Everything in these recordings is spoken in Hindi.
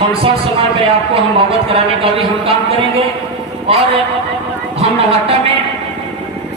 हम सब समय पे आपको हम अवगत कराने का भी हम काम करेंगे। और हम नौहट्टा में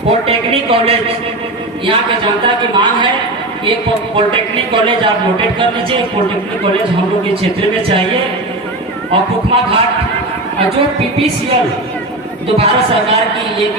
पॉलिटेक्निक कॉलेज, यहाँ के जनता की मांग है कि एक पॉलिटेक्निक कॉलेज आप नोटेट कर लीजिए, एक पॉलिटेक्निक कॉलेज हम लोग के क्षेत्र में चाहिए। और कुकमा घाट जो PPCL जो भारत सरकार की एक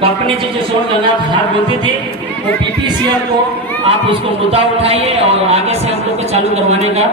कंपनी थी जो सोन गंगा घाट बनती थी, वो PPCL को आप उसको मुद्दा उठाइए और आगे से हम लोग को चालू करवाने का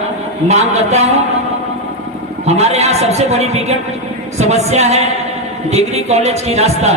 मांग करता हूँ। हमारे यहाँ सबसे बड़ी विकट समस्या है डिग्री कॉलेज की रास्ता।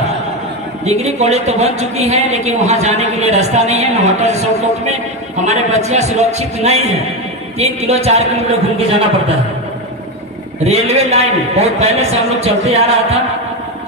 डिग्री कॉलेज तो बन चुकी है लेकिन वहाँ जाने के लिए रास्ता नहीं है। नौहट्टा से शॉर्टकट में हमारे बच्चियाँ सुरक्षित नहीं है, 3 किलो 4 किलोमीटर घूम के जाना पड़ता है। रेलवे लाइन बहुत पहले से हम लोग चलते आ रहा था,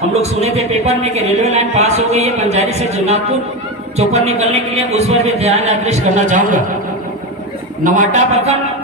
हम लोग सुने थे पेपर में कि रेलवे लाइन पास हो गई है पंजारी से जन्नाथपुर चौपर निकलने के लिए, उस पर भी ध्यान आकृष्ट करना चाहूँगा। नौहट्टा प्रखंड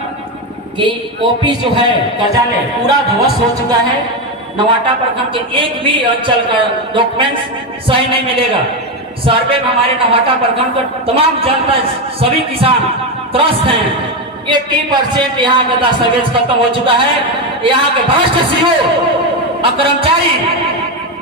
की OP जो है कार्यालय पूरा ध्वस्त हो चुका है। नौहट्टा प्रखंड के एक भी अंचल का डॉक्यूमेंट्स सही नहीं मिलेगा। सर्वे में हमारे नौहट्टा प्रखंड का तमाम जनता, सभी किसान त्रस्त हैं। 80% यहाँ का दस्तावेज खत्म हो चुका है। यहाँ के भ्रष्ट CO और कर्मचारी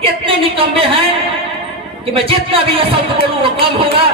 इतने निकम्मे हैं कि मैं जितना भी ये शब्द बोलूँ वो कम होगा।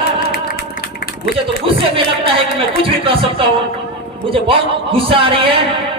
मुझे तो गुस्से में लगता है कि मैं कुछ भी कर सकता हूँ, मुझे बहुत गुस्सा आ रही है।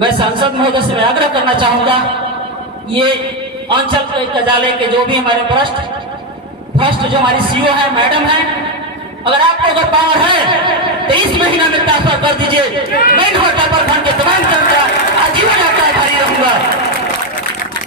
मैं सांसद महोदय से मैं आग्रह करना चाहूंगा, ये अंचल कार्यालय के जो भी हमारे भ्रष्ट जो हमारी CO है, मैडम है, अगर आपको अगर पावर है तो इस महीना में ट्रांसफर कर दीजिए। मैं नौहट्टा प्रखंड के तमाम जनता आजीवन आपका आभारी रहूंगा।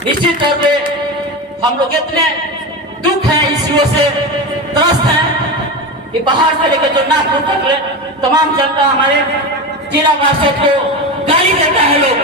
निश्चित तौर पे हम लोग इतने दुख है इस CO से त्रस्त हैं कि बाहर से लेकर जो नागपुर तक तमाम जनता हमारे जिला पार्षद को गाली देता है लोग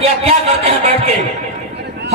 कि आप क्या करते हैं बैठ के।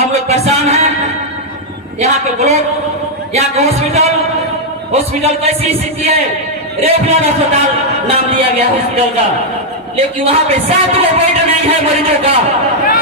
हम लोग परेशान हैं। यहाँ के ब्लॉक, यहाँ के हॉस्पिटल कैसी स्थिति है, रेफरल अस्पताल नाम लिया गया हॉस्पिटल का, लेकिन वहाँ पे 7 बेड नहीं है मरीजों का,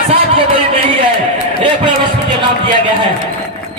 7 बेड नहीं है, रेफरल हॉस्पिटल नाम दिया गया है।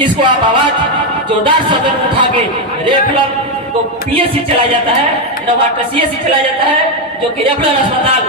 इसको आप आवाज जोरदार सदन उठा के रेफरल तो PSC चला जाता है, नौहट्टा CSC चला जाता है, जो कि रेफरल अस्पताल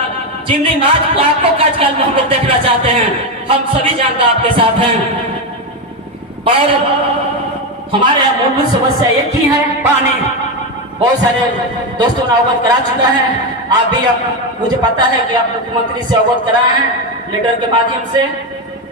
चिमनी माज को आपको काजकाल में हम लोग देखना चाहते हैं। हम सभी जनता आपके साथ हैं। और हमारे यहाँ मूलभूत समस्या एक ही है, पानी। बहुत सारे दोस्तों ने अवगत करा चुका है, आप भी मुझे पता है कि आप मुख्यमंत्री से अवगत कराए हैं लेटर के माध्यम से।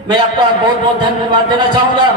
मैं आपका बहुत बहुत धन्यवाद देना चाहूँगा।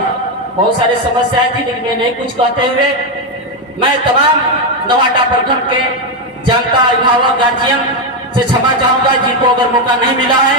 बहुत सारी समस्याएं थी लेकिन मैं नहीं कुछ कहते हुए मैं तमाम नौहट्टा प्रखंड के जनता, अभिभावक, गार्जियन से क्षमा चाहूंगा जिनको अगर मौका नहीं मिला है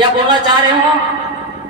या बोलना चाह रहे हो।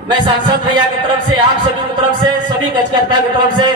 मैं सांसद भैया की तरफ से, आप सभी की तरफ से, सभी कार्यकर्ता की तरफ से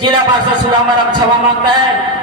जिला पार्षद सुदामाराम क्षमा मांगता है।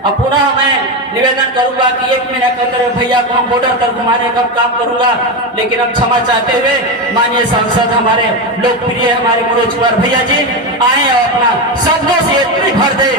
अब पुनः मैं निवेदन करूंगा कि 1 महीने के अंदर भैया को हम बॉर्डर तक घुमाने का काम करूंगा, लेकिन अब क्षमा चाहते हुए माननीय सांसद हमारे लोकप्रिय हमारे मनोज कुमार भैया जी आए और अपना शब्दों से इतनी भर दे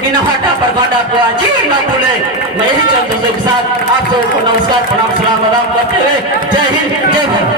कि नौहट्टा प्रखंड आपको अजीब न भूले। मैं यही चंद्र के साथ आप सबको नमस्कार, प्रणाम, सलाम आदाब करते हुए जय हिंद, जय भारत।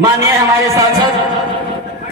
माननीय हमारे सांसद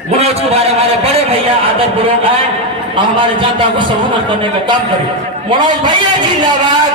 मनोज कुमार हमारे बड़े भैया आदर पूर्वक आए और हमारे जनता को संबोधन करने का काम करें। मनोज भैया जिंदाबाद,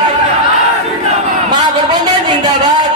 मां गठबंधन जिंदाबाद।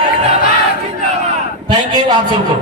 थैंक यू आप सबको।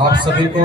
आप सभी को,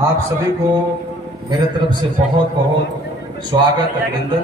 आप सभी को मेरे तरफ से बहुत बहुत स्वागत, अभिनंदन।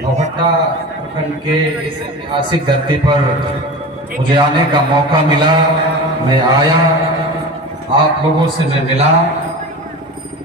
नौहट्टा प्रखंड के इस ऐतिहासिक धरती पर मुझे आने का मौका मिला, मैं आया, आप लोगों से मैं मिला।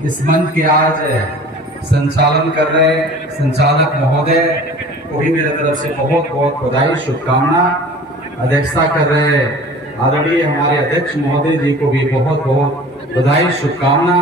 इस मंच के आज संचालन कर रहे संचालक महोदय को भी मेरे तरफ से बहुत बहुत बधाई, शुभकामना। अध्यक्षता कर रहे आदरणीय हमारे अध्यक्ष महोदय जी को भी बहुत बहुत बधाई, शुभकामना।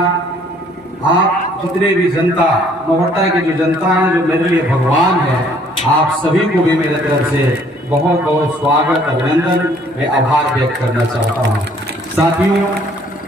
आप जितने भी जनता, नौहट्टा की जो जनता है, जो मेरे लिए भगवान है, आप सभी को भी मेरे तरफ से बहुत बहुत स्वागत, अभिनंदन, मैं आभार व्यक्त करना चाहता हूँ। साथियों,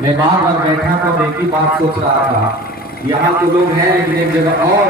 मैं बार बार बैठा था, एक ही बात सोच रहा था, यहाँ तो लोग हैं लेकिन एक जगह और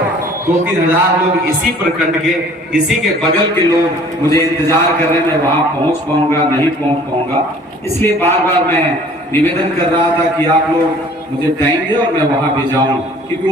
2-3 हजार लोग इसी प्रखंड के, इसी के बगल के लोग मुझे इंतजार कर रहे हैं, मैं वहां पहुंच पाऊंगा नहीं पहुंच पाऊंगा। इसलिए बार बार मैं निवेदन कर रहा था कि आप लोग मुझे टाइम दे और मैं वहां भी जाऊं, क्योंकि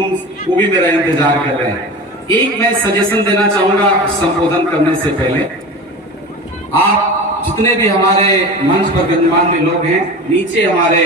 वो भी मेरा इंतजार कर रहे हैं। एक मैं सजेशन देना चाहूंगा संबोधन करने से पहले। आप जितने भी हमारे मंच पर गणमान्य लोग हैं, नीचे हमारे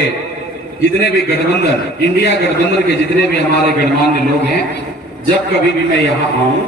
जितने भी गठबंधन, इंडिया गठबंधन के जितने भी हमारे गणमान्य लोग हैं, जब कभी भी मैं यहाँ आऊं,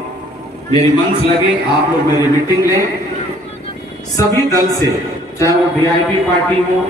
मेरी मंच लगे, आप लोग मेरी मीटिंग लें, सभी दल से, चाहे वो वीआईपी पार्टी हो,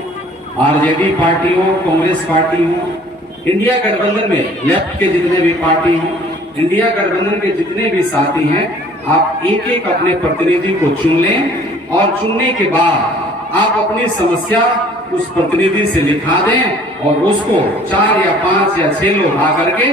आरजेडी पार्टी हो, कांग्रेस पार्टी हो, इंडिया गठबंधन में लेफ्ट के जितने भी पार्टी हो, इंडिया गठबंधन के जितने भी साथी हैं, आप एक एक अपने प्रतिनिधि को चुन लें और चुनने के बाद आप अपनी समस्या उस प्रतिनिधि से लिखा दें और उसको 4 या 5 या 6 लोग आकर के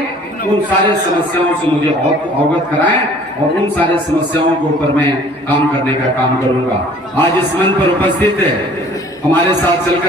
उन सारे समस्याओं से मुझे अवगत कराएं और उन सारे समस्याओं के ऊपर मैं काम करने का काम करूंगा। आज इस मंच पर उपस्थित है हमारे साथ चलकर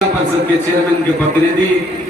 परिषद के चेयरमैन के प्रतिनिधि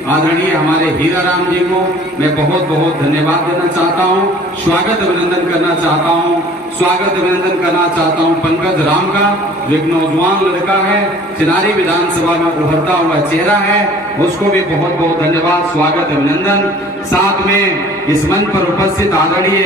आदरणीय हमारे हीरा राम जी को मैं बहुत बहुत धन्यवाद देना चाहता हूं, स्वागत अभिनंदन करना चाहता हूं, स्वागत अभिनंदन करना चाहता हूं पंकज राम का, जो एक नौजवान लड़का है, चिनारी विधानसभा में उभरता हुआ चेहरा है, उसको भी बहुत बहुत धन्यवाद, स्वागत अभिनंदन। साथ में इस मंच पर उपस्थित आदरणीय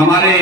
हमारे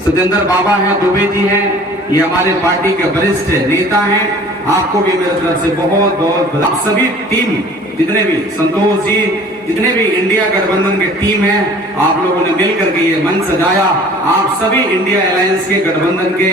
सतेंद्र बाबा हैं, दुबे जी हैं, ये हमारे पार्टी के वरिष्ठ नेता हैं, आपको भी मेरे तरफ से बहुत बहुत, आप सभी टीम जितने भी, संतोष जी, जितने भी इंडिया गठबंधन के टीम हैं, आप लोगों ने मिलकर के ये मंच सजाया। आप सभी इंडिया अलायंस के गठबंधन के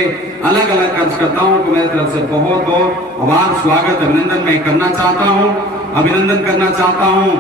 अलग अलग कार्यकर्ताओं को मेरे तरफ से बहुत बहुत आभार, स्वागत अभिनंदन मैं करना चाहता हूँ। अभिनंदन करना चाहता हूँ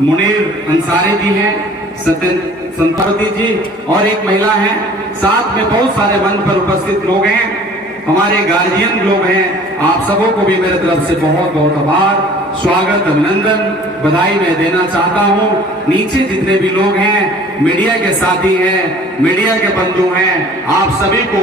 मुनीर अंसारी जी हैं, संतरती जी और एक महिला है, साथ में बहुत सारे मंच पर उपस्थित लोग हैं, हमारे गार्जियन लोग हैं, आप सबों को भी मेरे तरफ से बहुत बहुत आभार, स्वागत अभिनंदन बधाई मैं देना चाहता हूं। नीचे जितने भी लोग हैं, मीडिया के साथी हैं, मीडिया के बंधु हैं, आप सभी को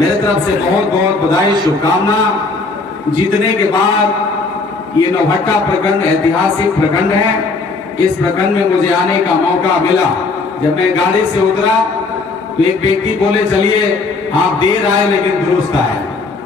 मेरे तरफ से बहुत बहुत बधाई, शुभकामना। जीतने के बाद ये नौहट्टा प्रखंड ऐतिहासिक प्रखंड है, इस प्रखंड में मुझे आने का मौका मिला। जब मैं गाड़ी से उतरा तो एक व्यक्ति बोले, चलिए आप देर आए लेकिन दुरुस्त आए।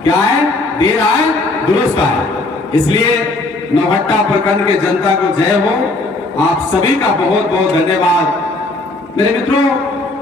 क्या है? देर आए दुरुस्त आए। इसलिए नौहट्टा प्रखंड के जनता को जय हो, आप सभी का बहुत बहुत धन्यवाद। मेरे मित्रों,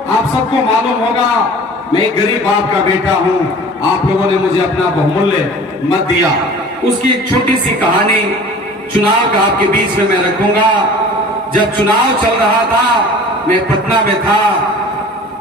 आप सबको मालूम होगा मैं एक गरीब बाप का बेटा हूं, आप लोगों ने मुझे अपना बहुमूल्य मत दिया। उसकी एक छोटी सी कहानी चुनाव का आपके बीच में मैं रखूंगा। जब चुनाव चल रहा था, मैं पटना में था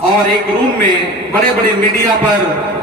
और एक रूम में बड़े बड़े मीडिया पर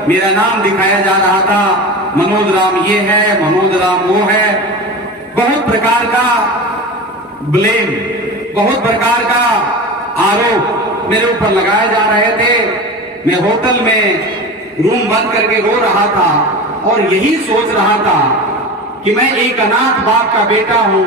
मेरा नाम दिखाया जा रहा था, मनोज राम ये है, मनोज राम वो है, बहुत प्रकार का ब्लेम, बहुत प्रकार का आरोप मेरे ऊपर लगाए जा रहे थे। मैं होटल में रूम बंद करके रो रहा था और यही सोच रहा था कि मैं एक अनाथ बाप का बेटा हूं,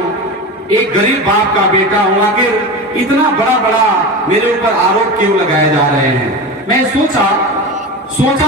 एक गरीब बाप का बेटा हूं, आखिर इतना बड़ा बड़ा मेरे ऊपर आरोप क्यों लगाए जा रहे हैं। मैं सोचा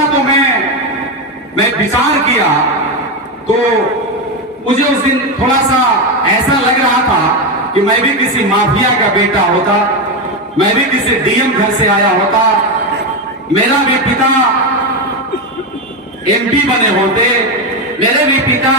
तो मैं विचार किया तो मुझे उस दिन थोड़ा सा ऐसा लग रहा था कि मैं भी किसी माफिया का बेटा होता, मैं भी किसी डीएम घर से आया होता, मेरा भी पिता एमपी बने होते, मेरे भी पिता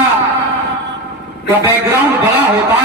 का बैकग्राउंड बड़ा होता,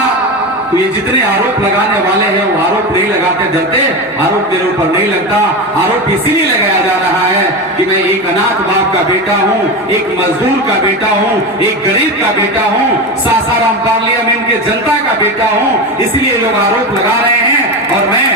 तो ये जितने आरोप लगाने वाले हैं वो आरोप नहीं लगाते, डरते, आरोप मेरे ऊपर नहीं लगता। आरोप इसीलिए लगाया जा रहा है कि मैं एक अनाथ बाप का बेटा हूं, एक मजदूर का बेटा हूं, एक गरीब का बेटा हूं, सासाराम पार्लियामेंट के जनता का बेटा हूं, इसलिए लोग आरोप लगा रहे हैं। और मैं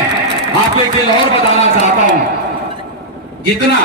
आपको एक चीज और बताना चाहता हूं, जितना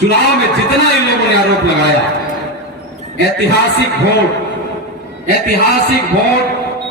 चुनाव में जितना इन लोगों ने आरोप लगाया, ऐतिहासिक वोट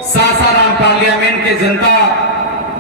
सासाराम पार्लियामेंट के जनता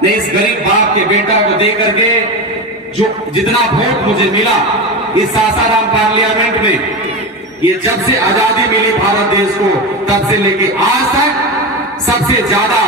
ने इस गरीब बाप के बेटा को दे करके जो जितना वोट मुझे मिला इस सासाराम पार्लियामेंट में, ये जब से आजादी मिली भारत देश को तब से लेके आज तक सबसे ज्यादा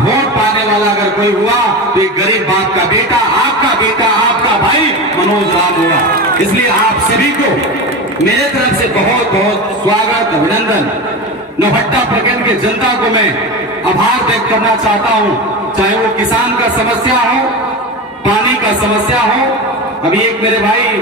वोट पाने वाला अगर कोई हुआ तो एक गरीब बाप का बेटा, आपका भाई मनोज राम हुआ। इसलिए आप सभी को मेरे तरफ से बहुत बहुत स्वागत, अभिनंदन। नौहट्टा प्रखंड के जनता को मैं आभार व्यक्त करना चाहता हूं, चाहे वो किसान का समस्या हो, पानी का समस्या हो। अभी एक मेरे भाई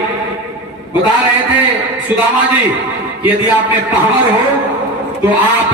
बता रहे थे सुदामा जी, यदि आप में पावर हो तो आप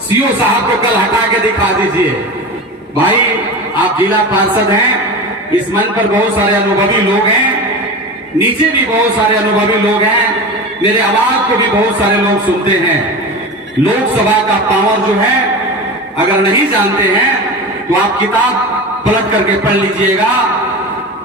सीओ साहब को कल हटा के दिखा दीजिए। भाई आप जिला पार्षद हैं, इस मंच पर बहुत सारे अनुभवी लोग हैं, नीचे भी बहुत सारे अनुभवी लोग हैं, मेरे आवाज को भी बहुत सारे लोग सुनते हैं। लोकसभा का पावर जो है अगर नहीं जानते हैं तो आप किताब पलट करके पढ़ लीजिएगा।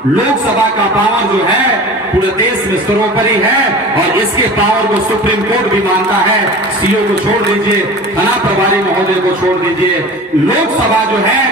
लोकसभा का पावर जो है पूरे देश में सर्वोपरि है और इसके पावर को सुप्रीम कोर्ट भी मानता है। सीओ को छोड़ दीजिए, थाना प्रभारी महोदय को छोड़ दीजिए, लोकसभा जो है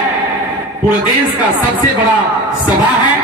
पूरे देश का सबसे बड़ा सभा है।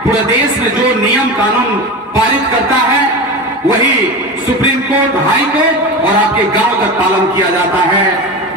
पूरे देश में जो नियम कानून पारित करता है वही सुप्रीम कोर्ट, हाई कोर्ट और आपके गांव तक पालन किया जाता है।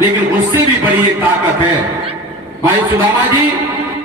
लेकिन उससे भी बड़ी एक ताकत है भाई सुदामा जी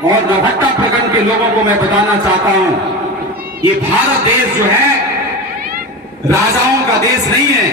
और नौहट्टा प्रखंड के लोगों को मैं बताना चाहता हूं, ये भारत देश जो है राजाओं का देश नहीं है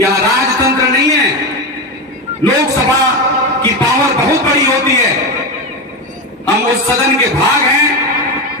या राजतंत्र नहीं है। लोकसभा की पावर बहुत बड़ी होती है। हम उस सदन के भाग हैं,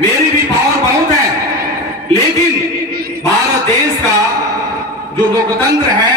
मेरी भी पावर बहुत है, लेकिन भारत देश का जो लोकतंत्र है,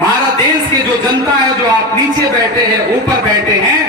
भारत देश के जो जनता है, जो आप नीचे बैठे हैं, ऊपर बैठे हैं,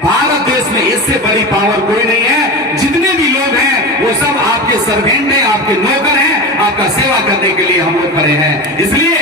भारत देश में इससे बड़ी पावर कोई नहीं है। जितने भी लोग हैं वो सब आपके सर्वेंट हैं, आपके नौकर हैं, आपका सेवा करने के लिए हम लोग खड़े हैं। इसलिए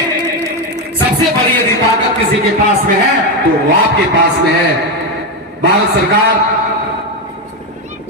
सबसे बड़ी यदि ताकत किसी के पास में है तो वो आपके पास में है। भारत सरकार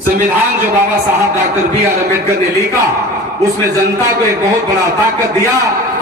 संविधान जो बाबा साहब डॉक्टर B.R. अम्बेडकर ने लिखा, उसमें जनता को एक बहुत बड़ा ताकत दिया,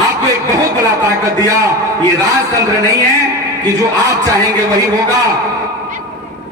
आपको एक बहुत बड़ा ताकत दिया। ये राजतंत्र नहीं है कि जो आप चाहेंगे वही होगा।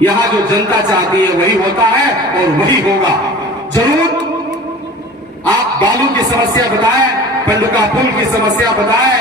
यहां जो जनता चाहती है वही होता है और वही होगा। जरूर आप बालू की समस्या बताएं, पंडुका पुल की समस्या बताएं,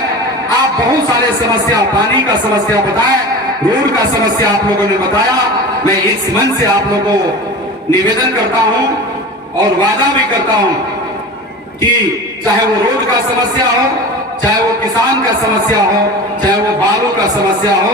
आप बहुत सारे समस्या, पानी का समस्या बताएं, रोड का समस्या आप लोगों ने बताया। मैं इस मन से आप लोगों को निवेदन करता हूं और वादा भी करता हूं कि चाहे वो रोड का समस्या हो, चाहे वो किसान का समस्या हो, चाहे वो बालू का समस्या हो,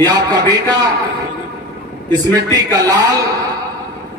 ये आपका बेटा इस मिट्टी का लाल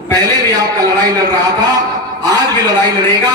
पहले भी आपका लड़ाई लड़ रहा था, आज भी लड़ाई लड़ेगा।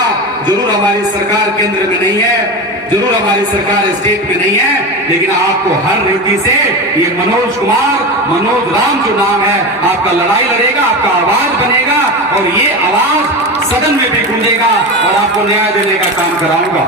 जरूर हमारी सरकार केंद्र में नहीं है, जरूर हमारी सरकार स्टेट में नहीं है, लेकिन आपको हर रीति से ये मनोज कुमार, मनोज राम जो नाम है, आपका लड़ाई लड़ेगा, आपका आवाज बनेगा और ये आवाज सदन में भी गूंजेगा और आपको न्याय देने का काम कराऊंगा।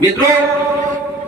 मित्रों,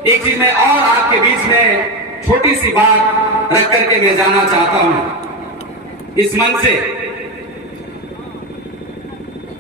एक चीज मैं और आपके बीच में छोटी सी बात रख करके मैं जाना चाहता हूं इस मन से।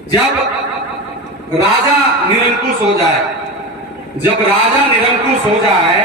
जब राजा निरंकुश हो जाए, जब राजा निरंकुश हो जाए,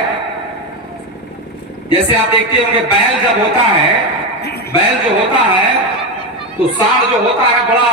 जैसे आप देखते होंगे बैल जब होता है, बैल जो होता है तो सांड जो होता है बड़ा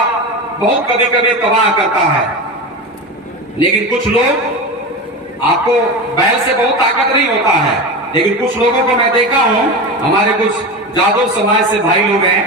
बहुत कभी कभी तबाह करता है। लेकिन कुछ लोग, आपको बैल से बहुत ताकत नहीं होता है, लेकिन कुछ लोगों को मैं देखा हूं, हमारे कुछ जादव समाज से भाई लोग हैं,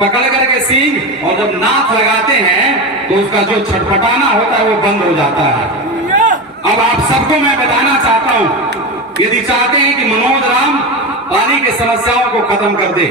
पकड़ करके सींग और जब नाथ लगाते हैं तो उसका जो छटपटाना होता है वो बंद हो जाता है। अब आप सबको मैं बताना चाहता हूं, यदि चाहते हैं कि मनोज राम पानी की समस्याओं को खत्म कर दे,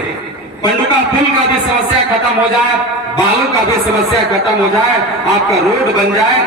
पंडुका पुल का भी समस्या खत्म हो जाए, बालू का भी समस्या खत्म हो जाए, आपका रोड बन जाए।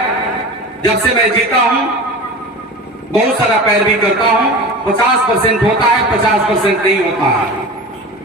जब से मैं जीता हूं बहुत सारा पैरवी करता हूं, 50% होता है, 50% नहीं होता है।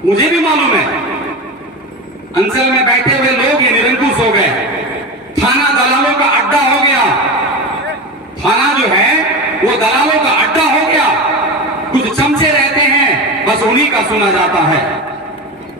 मुझे भी मालूम है अंचल में बैठे हुए लोग ये निरंकुश हो गए, थाना दलालों का अड्डा हो गया, थाना जो है वो दलालों का अड्डा हो गया। कुछ चमचे रहते हैं, बस उन्हीं का सुना जाता है।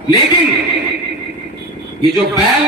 लेकिन ये जो बैल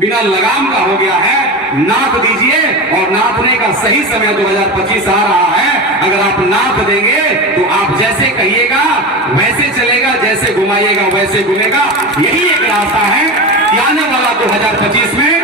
बिना लगाम का हो गया है, नाप दीजिए और नापने का सही समय 2025 आ रहा है। अगर आप नाप देंगे तो आप जैसे कहिएगा वैसे चलेगा, जैसे घुमाइएगा वैसे घूमेगा। यही एक रास्ता है कि आने वाला 2025 में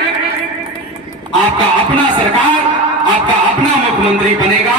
आपका अपना सरकार, आपका अपना मुख्यमंत्री बनेगा।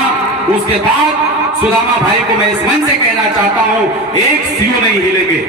उसके बाद सुदामा भाई को मैं इस मन से कहना चाहता हूं, एक सीओ नहीं हिलेंगे,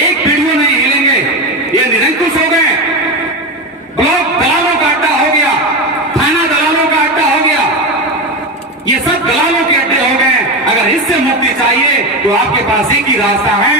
एक पीडीओ नहीं हिलेंगे। ये निरंकुश हो गए, ब्लॉक दलालों का अड्डा हो गया, थाना दलालों का अड्डा हो गया, ये सब दलालों के अड्डे हो गए। अगर इससे मुक्ति चाहिए तो आपके पास एक ही रास्ता है,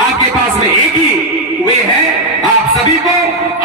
आपके पास में एक ही वे है, आप सभी को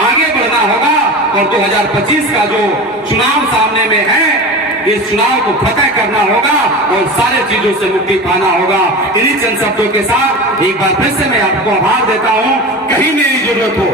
आगे बढ़ना होगा और 2025 का जो चुनाव सामने में है, इस चुनाव को फतह करना होगा और सारे चीजों से मुक्ति पाना होगा। इन्हीं चंद शब्दों के साथ एक बार फिर से मैं आपको आभार देता हूं। कहीं मेरी जरूरत हो,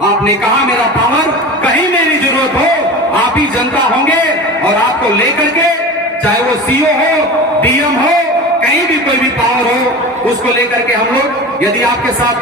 आपने कहा मेरा पावर कहीं मेरी जरूरत हो आप ही जनता होंगे और आपको लेकर के चाहे वो सीओ हो, डीएम हो, कहीं भी कोई भी पावर हो उसको लेकर के हम लोग यदि आपके साथ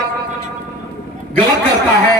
गलत करता है,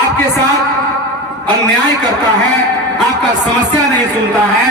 आपके साथ अन्याय करता है, आपका समस्या नहीं सुनता है,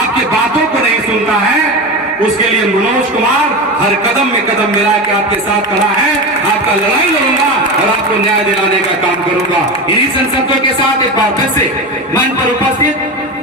आपकी बातों को नहीं सुनता है, उसके लिए मनोज कुमार हर कदम में कदम मिला के आपके साथ खड़ा है। आपका लड़ाई लड़ूंगा और आपको न्याय दिलाने का काम करूंगा। इन्हीं संकल्पों के साथ एक बार फिर से मंच पर उपस्थित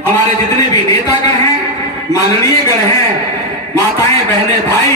हमारे जितने भी नेतागण हैं, माननीय गण हैं, माताएं, बहनें, भाई,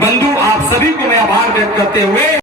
बंधु, आप सभी को मैं आभार व्यक्त करते हुए